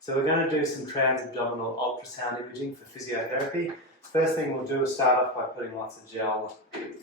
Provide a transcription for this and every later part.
So we're going to do some trans-abdominal ultrasound imaging for physiotherapy. First thing we'll do is start off by putting lots of gel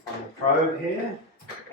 on the probe here,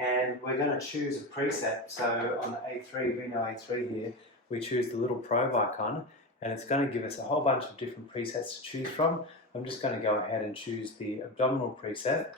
and we're going to choose a preset. So on the A3, Vino A3 here, we choose the little probe icon, and it's going to give us a whole bunch of different presets to choose from. I'm just going to go ahead and choose the abdominal preset,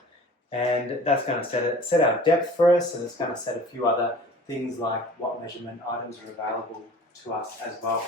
and that's going to set our depth for us, and it's going to set a few other things like what measurement items are available to us as well.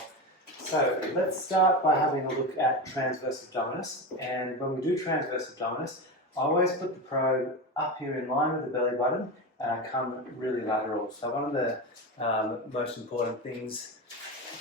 So let's start by having a look at transverse abdominis, and when we do transverse abdominis, I always put the probe up here in line with the belly button and I come really lateral. So one of the most important things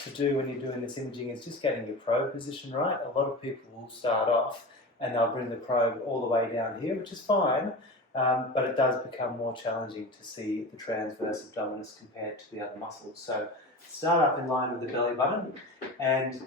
to do when you're doing this imaging is just getting your probe position right. A lot of people will start off and they'll bring the probe all the way down here, which is fine, but it does become more challenging to see the transverse abdominis compared to the other muscles. So start up in line with the belly button and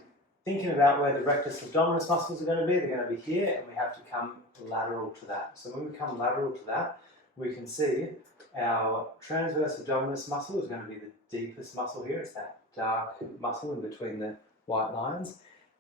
thinking about where the rectus abdominis muscles are going to be. They're going to be here, and we have to come lateral to that. So when we come lateral to that, we can see our transverse abdominis muscle is going to be the deepest muscle here. It's that dark muscle in between the white lines.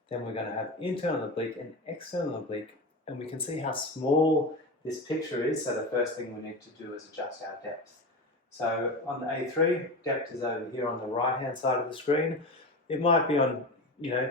Then we're going to have internal oblique and external oblique, and we can see how small this picture is. So the first thing we need to do is adjust our depth. So on the A3, depth is over here on the right-hand side of the screen. It might be on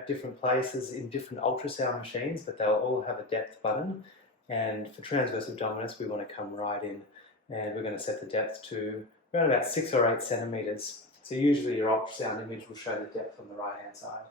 different places in different ultrasound machines, but they'll all have a depth button. And for transverse abdominis, we want to come right in, and we're going to set the depth to around about 6 or 8 centimeters. So usually your ultrasound image will show the depth on the right-hand side.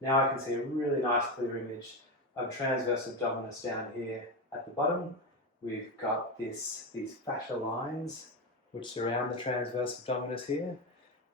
Now I can see a really nice clear image of transverse abdominis down here at the bottom. We've got these fascia lines which surround the transverse abdominis here,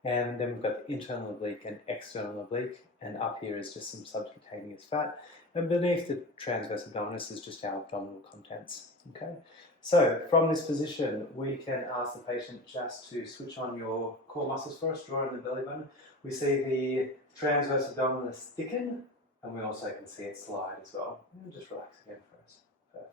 and then we've got the internal oblique and external oblique, and up here is just some subcutaneous fat, and beneath the transverse abdominis is just our abdominal contents. Okay, so from this position we can ask the patient just to switch on your core muscles for us, draw in the belly button. We see the transverse abdominis thicken, and we also can see it slide as well. And just relax again for us.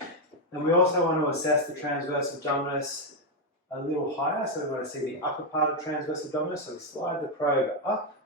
Perfect. And we also want to assess the transverse abdominis a little higher, so we want to see the upper part of transverse abdominis. So we slide the probe up,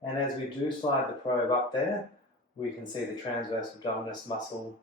and as we do slide the probe up there, we can see the transverse abdominis muscle,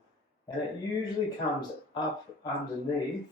and it usually comes up underneath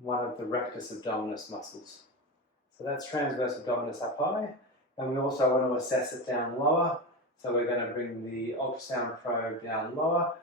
one of the rectus abdominis muscles. So that's transverse abdominis up high, and we also want to assess it down lower. So we're going to bring the ultrasound probe down lower.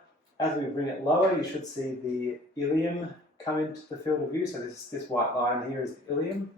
As we bring it lower, you should see the ilium come into the field of view. So this white line here is the ilium.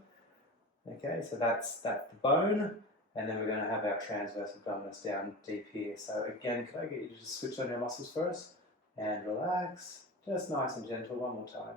Okay, so that's the bone, and then we're going to have our transverse abdominis down deep here. So again, can I get you to just switch on your muscles first and relax, just nice and gentle, one more time.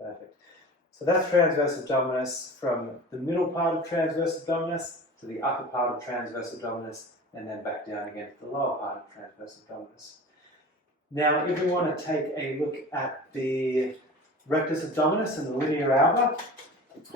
Perfect. So that's transverse abdominis from the middle part of transverse abdominis to the upper part of transverse abdominis, and then back down again to the lower part of transverse abdominis. Now, if we want to take a look at the rectus abdominis and the linea alba,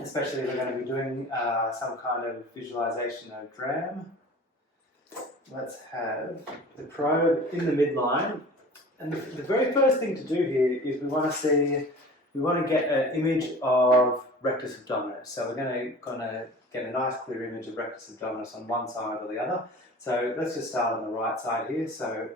especially if we're going to be doing some kind of visualization of DRAM, let's have the probe in the midline. And the very first thing to do here is we want to get an image of rectus abdominis. So we're going to get a nice clear image of rectus abdominis on one side or the other. So let's just start on the right side here. So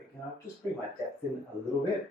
just bring my depth in a little bit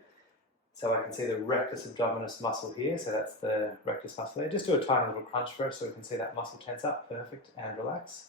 so I can see the rectus abdominis muscle here. So that's the rectus muscle there. Just do a tiny little crunch first so we can see that muscle tense up. Perfect, and relax.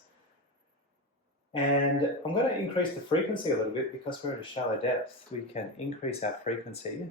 And I'm going to increase the frequency a little bit because we're at a shallow depth. We can increase our frequency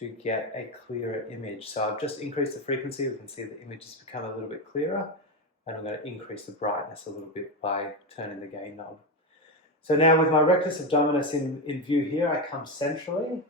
to get a clearer image. So I've just increased the frequency. We can see the image has become a little bit clearer, and I'm going to increase the brightness a little bit by turning the gain knob. So now with my rectus abdominis in view here, I come centrally,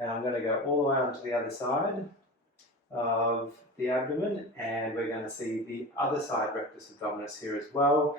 and I'm going to go all the way onto the other side of the abdomen, and we're going to see the other side rectus abdominis here as well.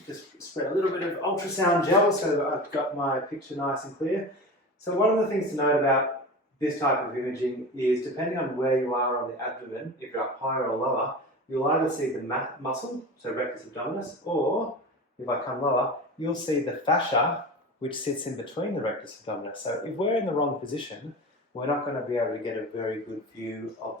Just spread a little bit of ultrasound gel so that I've got my picture nice and clear. So one of the things to note about this type of imaging is depending on where you are on the abdomen, if you're up higher or lower, you'll either see the muscle, so rectus abdominis, or if I come lower, you'll see the fascia which sits in between the rectus abdominis. So if we're in the wrong position, we're not going to be able to get a very good view of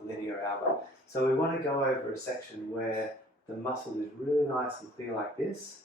the linea alba. So we want to go over a section where the muscle is really nice and clear like this,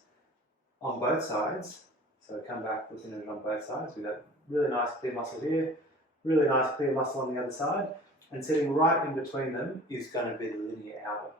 on both sides. So come back looking at it on both sides. We've got really nice clear muscle here, really nice clear muscle on the other side, and sitting right in between them is going to be the linear outer.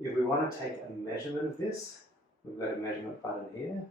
If we want to take a measurement of this, we've got a measurement button here.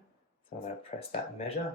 So I'm going to press that measure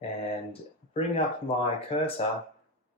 and bring up my cursor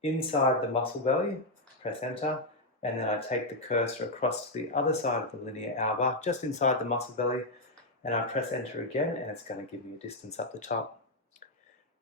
inside the muscle belly, press enter, and then I take the cursor across to the other side of the linear outer, just inside the muscle belly, and I press enter again, and it's going to give me a distance up the top.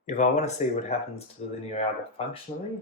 If I want to see what happens to the linear outer functionally,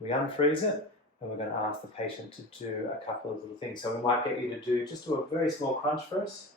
we unfreeze it, and we're going to ask the patient to do a couple of little things. So we might get you to do a very small crunch for us.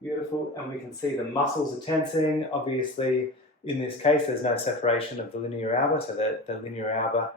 Beautiful, and we can see the muscles are tensing. Obviously, in this case, there's no separation of the linear outer, so the linear outer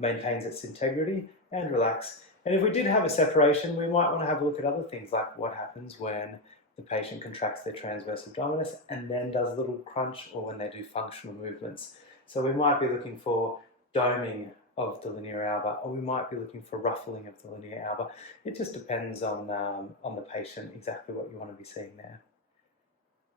maintains its integrity, and relax. And if we did have a separation, we might want to have a look at other things like what happens when the patient contracts their transverse abdominis and then does a little crunch, or when they do functional movements. So we might be looking for doming of the linear outer, or we might be looking for ruffling of the linear outer. It just depends on the patient, exactly what you want to be seeing there.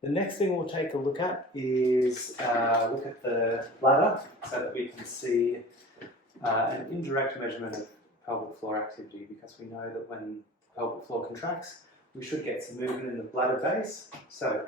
The next thing we'll take a look at is look at the bladder, so that we can see an indirect measurement of pelvic floor activity, because we know that when the pelvic floor contracts, we should get some movement in the bladder base. So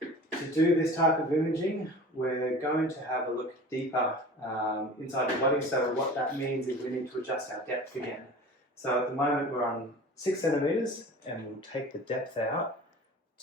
to do this type of imaging, we're going to have a look deeper inside the body. So what that means is we need to adjust our depth again. So at the moment we're on 6 centimeters, and we'll take the depth out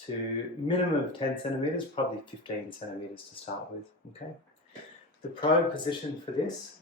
to minimum of 10 centimeters, probably 15 centimeters to start with. Okay. The probe position for this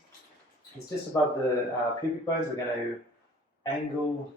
is just above the pubic bones. We're going to angle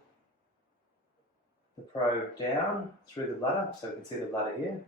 the probe down through the bladder, so we can see the bladder here.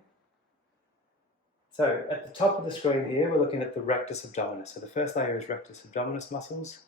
So at the top of the screen here, we're looking at the rectus abdominis. So the first layer is rectus abdominis muscles.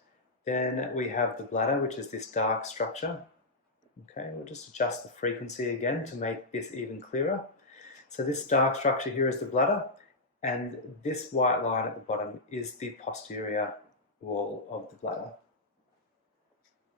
Then we have the bladder, which is this dark structure. Okay, we'll just adjust the frequency again to make this even clearer. So this dark structure here is the bladder, and this white line at the bottom is the posterior wall of the bladder.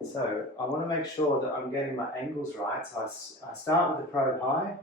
So I want to make sure that I'm getting my angles right. So I start with the probe high,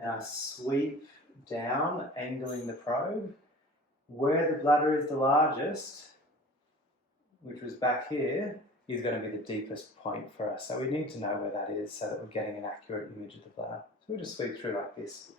and I sweep down, angling the probe. Where the bladder is the largest, which was back here, is going to be the deepest point for us. So we need to know where that is so that we're getting an accurate image of the bladder. So we'll just sweep through like this.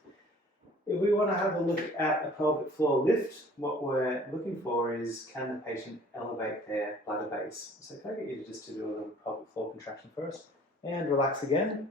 If we want to have a look at a pelvic floor lift, what we're looking for is, can the patient elevate their bladder base? So can I get you to do a little pelvic floor contraction first? And relax again.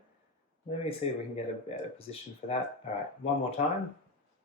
Let me see if we can get a better position for that. All right, one more time.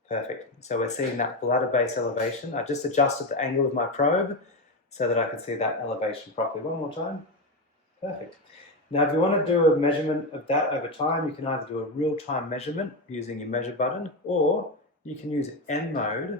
Perfect. So we're seeing that bladder base elevation. I just adjusted the angle of my probe so that I can see that elevation properly. One more time. Perfect. Now, if you want to do a measurement of that over time, you can either do a real-time measurement using your measure button, or you can use N mode.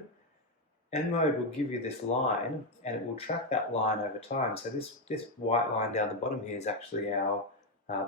N mode will give you this line, and it will track that line over time. So this white line down the bottom here is actually our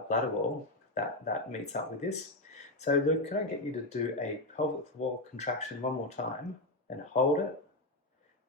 bladder wall. That meets up with this. So Luke, can I get you to do a pelvic floor contraction one more time and hold it?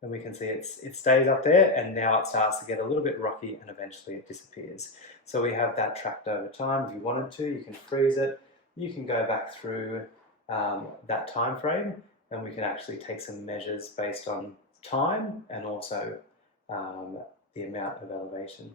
And we can see it stays up there, and now it starts to get a little bit rocky, and eventually it disappears. So we have that tracked over time. If you wanted to, you can freeze it. You can go back through that time frame, and we can actually take some measures based on time and also the amount of elevation.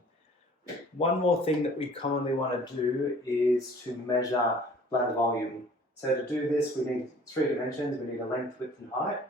One more thing that we commonly want to do is to measure bladder volume. So to do this, we need 3 dimensions. We need a length, width, and height.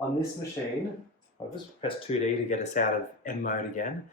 On this machine, I'll just press 2D to get us out of M mode again.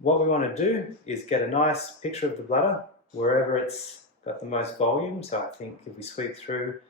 What we want to do is get a nice picture of the bladder wherever it's got the most volume. So I think if we sweep through,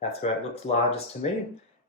that's where it looks largest to me.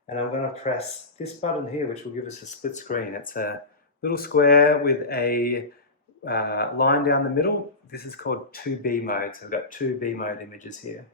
And I'm going to press this button here, which will give us a split screen. It's a little square with a line down the middle. This is called 2B mode. So we've got 2B mode images here.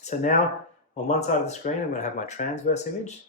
So now on one side of the screen, I'm going to have my transverse image.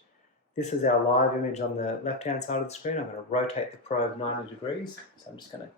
This is our live image on the left-hand side of the screen. I'm going to rotate the probe 90 degrees. So I'm just going to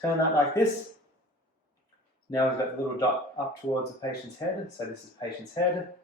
turn that like this. Now we've got the little dot up towards the patient's head. So this is the patient's head.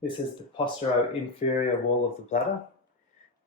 This is the posterior-inferior wall of the bladder.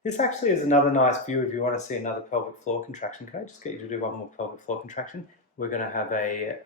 This actually is another nice view if you want to see another pelvic floor contraction. Can I just get you to do one more pelvic floor contraction? We're going to have a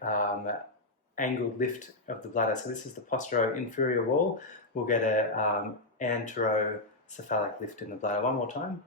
angled lift of the bladder. So this is the posterior-inferior wall. We'll get a anterocephalic lift in the bladder. One more time.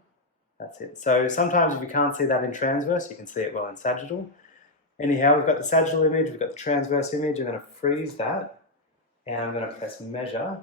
That's it. So sometimes if you can't see that in transverse, you can see it well in sagittal. Anyhow, we've got the sagittal image, we've got the transverse image. I'm going to freeze that, and I'm going to press measure,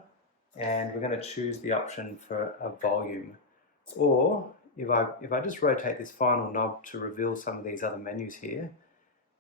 and we're going to choose the option for a volume. Or if I just rotate this final knob to reveal some of these other menus here,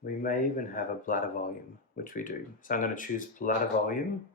we may even have a bladder volume, which we do. So I'm going to choose bladder volume.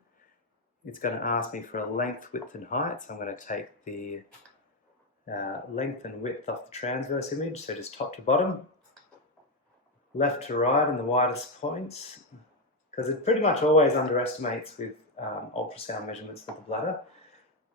It's going to ask me for a length, width and height. So I'm going to take the length and width off the transverse image, so just top to bottom, left to right in the widest points, because it pretty much always underestimates with ultrasound measurements of the bladder.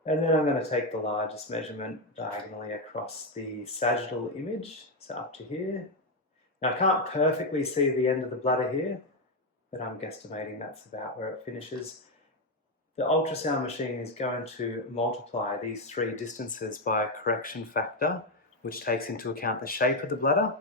And then I'm going to take the largest measurement diagonally across the sagittal image, so up to here. Now I can't perfectly see the end of the bladder here, but I'm guesstimating that's about where it finishes. The ultrasound machine is going to multiply these three distances by a correction factor, which takes into account the shape of the bladder,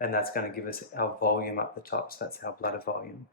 and that's going to give us our volume up the top, so that's our bladder volume.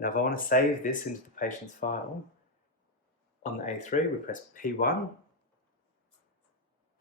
Now if I want to save this into the patient's file, on the A3 we press P1.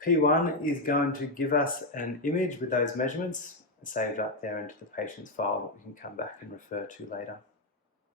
P1 is going to give us an image with those measurements saved up there into the patient's file that we can come back and refer to later.